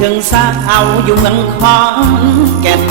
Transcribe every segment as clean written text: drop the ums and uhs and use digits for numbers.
ถึงสาวอยู่เมืองขอนแก่น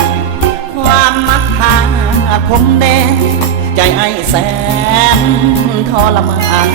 ความมักหาผมแน่ใจไอ้แสนทรมาน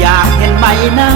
อยากเห็นใบหน้า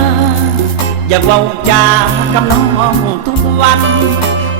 อยากเว้าจากับน้องทุกวัน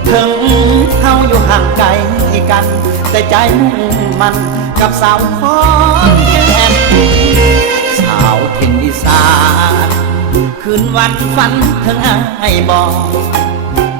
ถึงเขาอยู่ห่างไกลกันแต่ใจมุ่งมันกับสาวขอนแก่นสาวถิ่นอีสานคืนวันฝันถึงไอ้บอก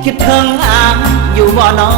คิดถึงอางอยู่บ่นอ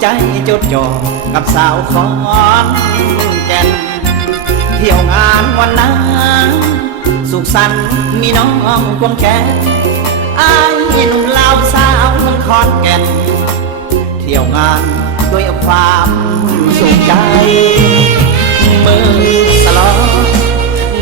ใจจดจ่อกับสาวขอนแก่นเที่ยวงานวันนั้นสุขสันต์มีน้องควงแขนอ้ายหนุ่มลาวสาวเมืองขอนแก่นเที่ยวงานด้วยความสุขใจมือสลอ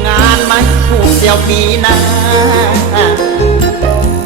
งานไม่ผูกเสี่ยวปีหน้า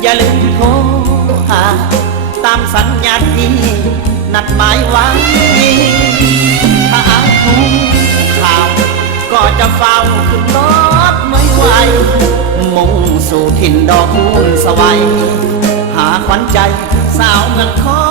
อย่าลืมโทรหาตามสัญญาที่นัดหมายไว้ถ้าอาทุกข่าวก็จะเฝ้าขึ้นรถไม่ไหวมุ่งสู่ถิ่นดอกคูณสวัยหาขวัญใจสาวเมืองขอ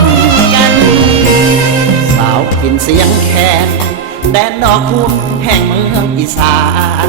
นแก่นสาวกินเสียงแคนแดนดอกคูณแห่งเมืองอีสาน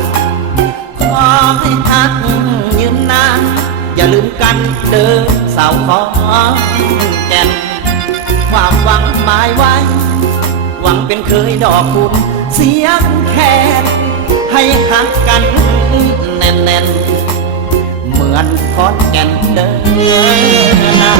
ขอให้ทักยืนนานอย่าลืมกันเดิมสาวขอนแก่นความหวังหมายไว้หวังเป็นเคยดอกคูณเสียงแคนให้หักกันแน่นๆเหมือนขอนแก่นเดินนา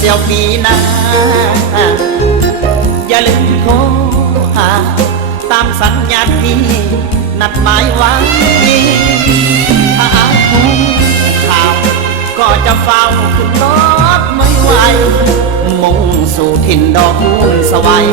เดี๋ยวปีหน้าอย่าลืมโทรหาตามสัญญาที่นัดหมายไว้ถ้าอาทุกข่าวก็จะเฝ้าขึ้นรถไม่ไหวมุ่งสู่ถิ่นดอกคูณสวัย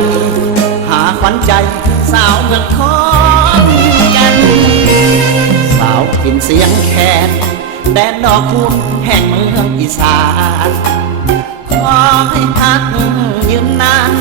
หาขวัญใจสาวเมืองขอนแก่นสาวกินเสียงแคนแดนดอกคูณแห่งเมืองอีสานขอให้ทักยืมนาน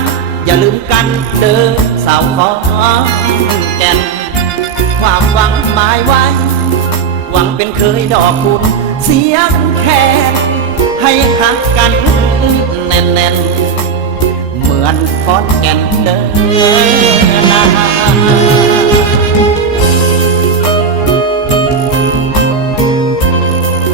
อย่าลืมกันเดิมสาวขอนแก่นความหวังหมายไว้หวังเป็นเคยดอกคูณเสียงแคนให้หักกันแน่นๆเหมือนขอนแก่นเดิมนา